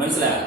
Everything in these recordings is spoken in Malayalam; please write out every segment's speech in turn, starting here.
മനസ്സിലായോ?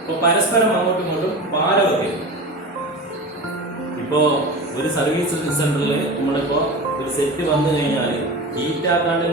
അപ്പൊ പരസ്പരം അങ്ങോട്ടും ഇങ്ങോട്ടും പാര വെക്കും. ഇപ്പോ ഒരു സർവീസ് സെന്ററിൽ നമ്മളിപ്പോ ഒരു സെറ്റ് വന്നു കഴിഞ്ഞാൽ ഹീറ്റ് ആക്കാണ്ട്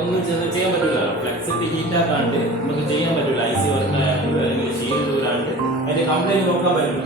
ഒന്നും ചെയ്യാൻ പറ്റില്ല. ഫ്ലെക്സിറ്റി ഹീറ്റ് ആക്കാണ്ട് നമുക്ക് ചെയ്യാൻ പറ്റില്ല. IC വർക്ക് ആയാലും അല്ലെങ്കിൽ ഷീൽഡ് ഊരാണ്ട് അതിന്റെ കംപ്ലൈന്റ് നോക്കാൻ പറ്റില്ല.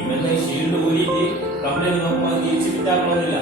ഇവന്ന് ഷീൽഡ് ഊരിയിട്ട് കംപ്ലൈന്റ് നോക്കുമ്പോൾ തിരിച്ച് ഫിറ്റാക്കണമെന്നില്ല.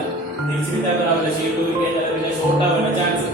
തിരിച്ച് ഫിറ്റാക്കാനാവില്ല. ഷീൽഡ് ഊരി കഴിഞ്ഞാൽ പിന്നെ ഷോർട്ട് ആവാനുള്ള ചാൻസ്.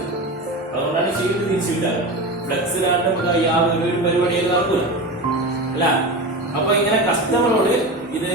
അതുകൊണ്ടാണ് ഷീൽഡ് തിരിച്ച് ഫിറ്റാക്കുക. ഫ്ലെക്സിലാണ്ട് യാതൊരു പരിപാടി നടക്കില്ല അല്ല. അപ്പൊ ഇങ്ങനെ കസ്റ്റമറോട് ഇത്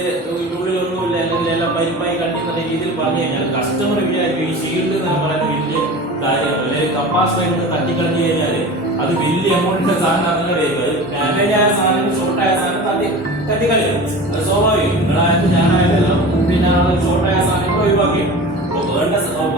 ഉള്ളിലൊന്നുമില്ല അല്ലെങ്കിൽ എല്ലാം പരിപ്പായി കണ്ടിന്നുള്ള രീതിയിൽ പറഞ്ഞു കഴിഞ്ഞാൽ കസ്റ്റമർ വിചാരിക്കും ഈ ഷീൽഡ് എന്ന് പറയുന്ന വലിയ കാര്യം അല്ലെങ്കിൽ കപ്പാസിറ്റർ തട്ടിക്കളഞ്ഞു കഴിഞ്ഞാൽ അത് വലിയ എമൗണ്ടിന്റെ സാധനം അങ്ങനെ വരും. അത് ഡാമേജ് ആയ സാധനം ഷോർട്ടായ സാധനം തട്ടിക്കളയും. അത് സ്വാഭാവികം. നിങ്ങളായാലും ഞാനായാലും പിന്നെ ഷോർട്ടായ സാധനങ്ങൾ ഒഴിവാക്കി.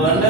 വേണ്ട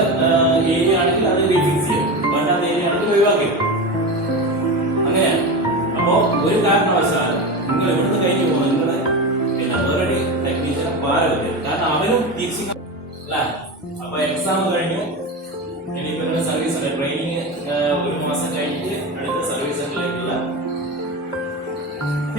ഏരിയ ആണെങ്കിൽ അത് റീഫിക്സ് ചെയ്യും. വേണ്ടാത്ത ഏരിയ ആണെങ്കിൽ ഒഴിവാക്കി. അങ്ങനെയാണ്. അപ്പോ ഒരു കാരണവശാലും നിങ്ങൾ ഇവിടുന്ന് കഴിഞ്ഞു പോകുന്നത് നിങ്ങള് പിന്നെ വേറെ ടെക്നീഷ്യൻ പാര വെക്കും. കാരണം അവനും ടീച്ചിങ് അല്ല. അപ്പൊ എക്സാം കഴിഞ്ഞു. ഇനിയിപ്പോ സർവീസ് സെന്റർ ട്രെയിനിങ് 1 മാസം കഴിഞ്ഞിട്ട് അടുത്ത സർവീസ് സെന്ററിലേക്കുള്ള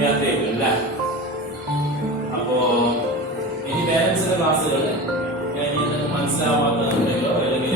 യാത്രയായിരിക്കും അല്ല. അപ്പോ ഇനി പേരൻസിന്റെ ക്ലാസ്സുകൾ മനസ്സിലാവാത്തതുണ്ടെങ്കിലോ അല്ലെങ്കിൽ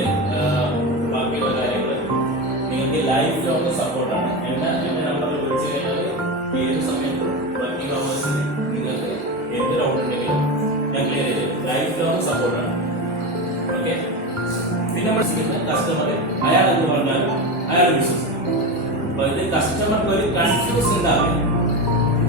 ബാക്കിയുള്ള കാര്യങ്ങൾ നിങ്ങൾക്ക് ലൈഫ് ലോങ് സപ്പോർട്ടാണ്. എന്റെ നമ്പറിൽ വിളിച്ചു കഴിഞ്ഞാൽ ഏത് സമയത്തും വർക്കിംഗ് അവേഴ്സിൽ നിങ്ങൾക്ക് എന്ത് ഡൗട്ട് ഉണ്ടെങ്കിലും ഞാൻ ക്ലിയർ ചെയ്ത് ലൈഫ് ലോങ് സപ്പോർട്ടാണ്. ഓക്കെ. പിന്നെ നമ്മൾ കസ്റ്റമർ അയാൾ എന്ന് പറഞ്ഞാൽ അയാൾ വിശ്വസിക്കും. അപ്പൊ ഇത് കസ്റ്റമർക്ക് ഒരു കൺഫ്യൂഷൻ ഉണ്ടാവും.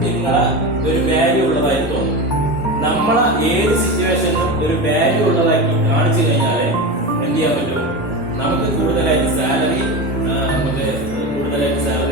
നിങ്ങളെ ഒരു വാല്യൂ ഉള്ളതായി തോന്നും. നമ്മളെ ഏത് സിറ്റുവേഷനിലും ഒരു വാല്യൂ ഉള്ളതാക്കി കാണിച്ചു കഴിഞ്ഞാൽ എന്ത് ചെയ്യാൻ പറ്റും? നമുക്ക് കൂടുതലായിട്ട് സാലറി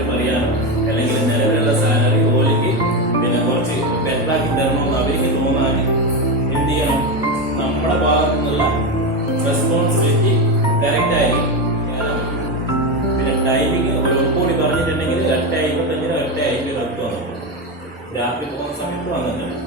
പറയാനും അല്ലെങ്കിൽ നിലവിലുള്ള സാലറി ഓലിക്ക് പിന്നെ കുറച്ച് ബെറ്ററാക്കി തരണമെന്ന് അവർക്ക് തോന്നാൻ എന്ത് ചെയ്യണം? നമ്മുടെ ഭാഗത്തു നിന്നുള്ള റെസ്പോൺസിബിലിറ്റി കറക്റ്റ് ആയിരിക്കും. പിന്നെ ടൈമിങ് ഒന്നുകൂടി പറഞ്ഞിട്ടുണ്ടെങ്കിൽ 8:55 8:50 രാത്രി പോകുന്ന സമയത്ത് വന്നിട്ടുണ്ട്.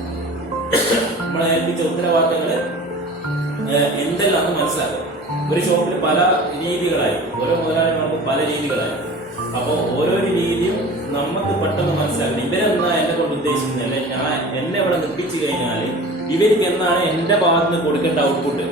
നമ്മളെ ഏൽപ്പിച്ച ഉത്തരവാദിത്തങ്ങൾ എന്തെല്ലാം മനസ്സിലാക്കുക. ഒരു ഷോപ്പിൽ പല രീതികളായി, ഓരോ മുതലാളിമാർക്ക് പല രീതികളായി. അപ്പോൾ ഓരോ രീതിയും നമുക്ക് പെട്ടെന്ന് മനസ്സിലാക്കണം. ഇവരെന്നാ എന്നെ കൊണ്ട് ഉദ്ദേശിക്കുന്നത്, അല്ലെ ഞാൻ എന്നെ ഇവിടെ നിർപ്പിച്ചു കഴിഞ്ഞാൽ ഇവർക്ക് എന്നാണ് എന്റെ ഭാഗത്ത് നിന്ന് കൊടുക്കേണ്ട ഔട്ട്പുട്ട്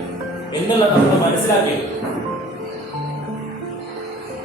എന്നുള്ളത് നമ്മൾ മനസ്സിലാക്കിയത്.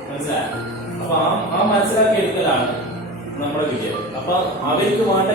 മനസ്സിലായ? അപ്പൊ ആ മനസ്സിലാക്കി എടുക്കലാണ് നമ്മുടെ വിജയം. അപ്പൊ അവർക്ക് വേണ്ട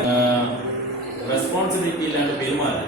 റെസ്പോൺസിബിലിറ്റി ഇല്ലാണ്ട് പെരുമാറാൻ.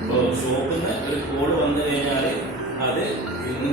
ഇപ്പോൾ ഷോപ്പിൽ നിന്ന് ഒരു കോൾ വന്നു കഴിഞ്ഞാൽ അത്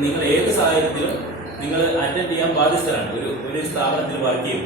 നിങ്ങൾ ഏത് സാഹചര്യത്തിലും നിങ്ങൾ അറ്റൻഡ് ചെയ്യാൻ ബാധ്യസ്ഥരാണ്. ഒരു സ്ഥാപനത്തിൽ വർക്ക് ചെയ്യും.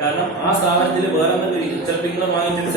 കാരണം ആ സ്ഥാപനത്തിൽ വേറെ ചിലപ്പോൾ നിങ്ങൾ വാങ്ങിച്ചൊരു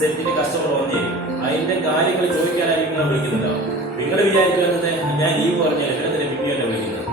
സെറ്റിന് കസ്റ്റമർ വന്നേക്കും. അതിന്റെ കാര്യങ്ങൾ ചോദിക്കാനായിരിക്കും നിങ്ങളെ വിളിക്കുന്നുണ്ടാവും. നിങ്ങൾ വിചാരിക്കുന്നത് ഞാൻ ലീവ് പറഞ്ഞാൽ ഇതിനെ പിന്നെ എന്നെ വിളിക്കുന്നത്.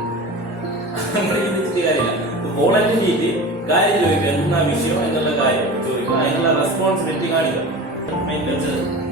നമ്മൾ ചിന്തിച്ചിട്ട് കാര്യമില്ല. കോൾ അറ്റൻഡ് ചെയ്തിട്ട് കാര്യം ചോദിക്കുക, എന്താ വിഷയം എന്നുള്ള കാര്യം ചോദിക്കുക, അതിനുള്ള റെസ്പോൺസിബിലിറ്റി കാണിക്കുക.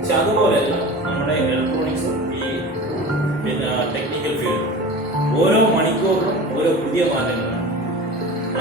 പക്ഷെ അതുപോലെയല്ല നമ്മുടെ ഇലക്ട്രോണിക്സും ഈ പിന്നെ ടെക്നിക്കൽ ഫീൽഡ് ഓരോ മണിക്കൂറിലും ഓരോ പുതിയ മാറ്റങ്ങളാണ്.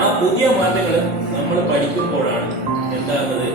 ആ പുതിയ മാറ്റങ്ങൾ നമ്മൾ പഠിക്കുമ്പോഴാണ് എന്താകുന്നത്?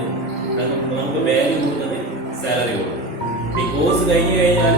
നമുക്ക് വാല്യൂ കൂടുന്നത്, സാലറി കൂടുന്നത്. ഈ കോഴ്സ് കഴിഞ്ഞു കഴിഞ്ഞാൽ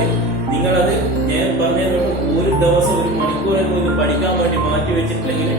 നിങ്ങളത് ഞാൻ പറഞ്ഞത് ഒരു ദിവസം 1 മണിക്കൂറെങ്കിലും ഇത് പഠിക്കാൻ വേണ്ടി മാറ്റി വെച്ചിട്ടില്ലെങ്കിൽ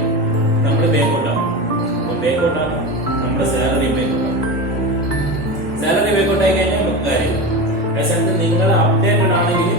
നമ്മൾ ബേക്കോട്ടാണ്. അപ്പോൾ ബേക്കോട്ടാണ് നമ്മുടെ സാലറി ബേക്കോട്ടാണ്. സാലറി ബേക്കോട്ടായി കഴിഞ്ഞാൽ കാര്യം. പക്ഷേ നിങ്ങൾ അപ്ഡേറ്റഡ് ആണെങ്കിൽ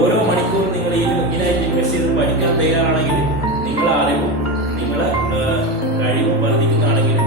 ഓരോ മണിക്കൂറും നിങ്ങൾ ഇതിനായിട്ട് ഇൻവെസ്റ്റ് ചെയ്ത് പഠിക്കാൻ തയ്യാറാണെങ്കിൽ നിങ്ങളെ അറിവും നിങ്ങളെ കഴിവും വർദ്ധിക്കുന്നതാണെങ്കിൽ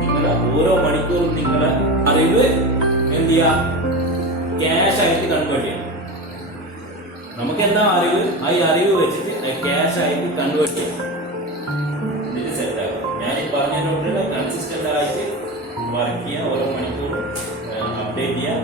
നിങ്ങളെ ഓരോ മണിക്കൂറും നിങ്ങളെ അറിവ് എന്ത് ചെയ്യുക? ക്യാഷ് ആയിട്ട് കൺവേർട്ട് ചെയ്യണം. നമുക്ക് എന്താ അറിവ്, ആ അറിവ് വെച്ചിട്ട് ക്യാഷ് ആയിട്ട് കൺവേർട്ട് ചെയ്യണം. ഇതിന് സെറ്റ് ആകും. ഞാൻ ഈ പറഞ്ഞതിനോട് കൺസിസ്റ്റന്റ് ആയിട്ട് വർക്ക് ചെയ്യുക, ഓരോ മണിക്കൂറും അപ്ഡേറ്റ് ചെയ്യുക,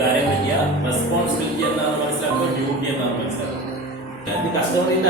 കാര്യങ്ങൾ ചെയ്യുക. റെസ്പോൺസിബിലിറ്റി എന്നാണ് മനസ്സിലാക്കുക, ഡ്യൂട്ടി എന്നാണ് മനസ്സിലാക്കുക. ഇത് കസ്റ്റമർ ഇല്ല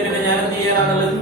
പിന്നെ ഞാൻ എന്ത് ചെയ്യാനാന്നുള്ളത്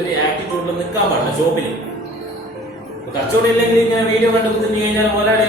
ഒരു ആറ്റിറ്റ്യൂഡിൽ നിൽക്കാൻ പാടില്ല. ഷോപ്പിൽ കച്ചവടം ഇല്ലെങ്കിൽ ഇങ്ങനെ വീഡിയോ കണ്ടു കുത്തിഞ്ഞു കഴിഞ്ഞാൽ മുതലാളി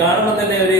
കാണുമ്പോൾ തന്നെ ഒരു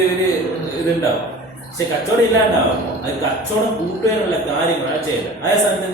ഇതുണ്ടാവും. പക്ഷെ കച്ചവടം ഇല്ലാണ്ടാവുമ്പോൾ അത് കച്ചവടം കൂട്ടുവാനുള്ള കാര്യങ്ങളാണ് ചെയ്യുന്നത്. അതേ സമയത്ത്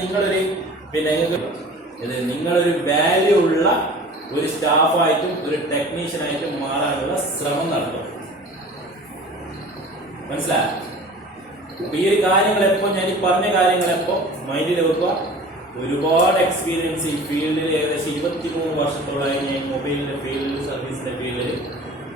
നിങ്ങളൊരു വാല്യൂ ഉള്ള ഒരു സ്റ്റാഫായിട്ടും ഒരു ടെക്നീഷ്യനായിട്ടും മാറാനുള്ള ശ്രമം നടത്തും. മനസ്സിലായോ? അപ്പൊ ഈ ഒരു കാര്യങ്ങളെപ്പോ ഞാൻ ഈ പറഞ്ഞ കാര്യങ്ങളെപ്പോ മൈൻഡിൽ വെക്കുക. ഒരുപാട് എക്സ്പീരിയൻസ് ഈ ഫീൽഡിൽ ഏകദേശം 23 വർഷത്തോളമായി ഞാൻ മൊബൈലിന്റെ ഫീൽഡിൽ സർവീസിന്റെ ഫീൽഡിൽ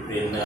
പിന്നെ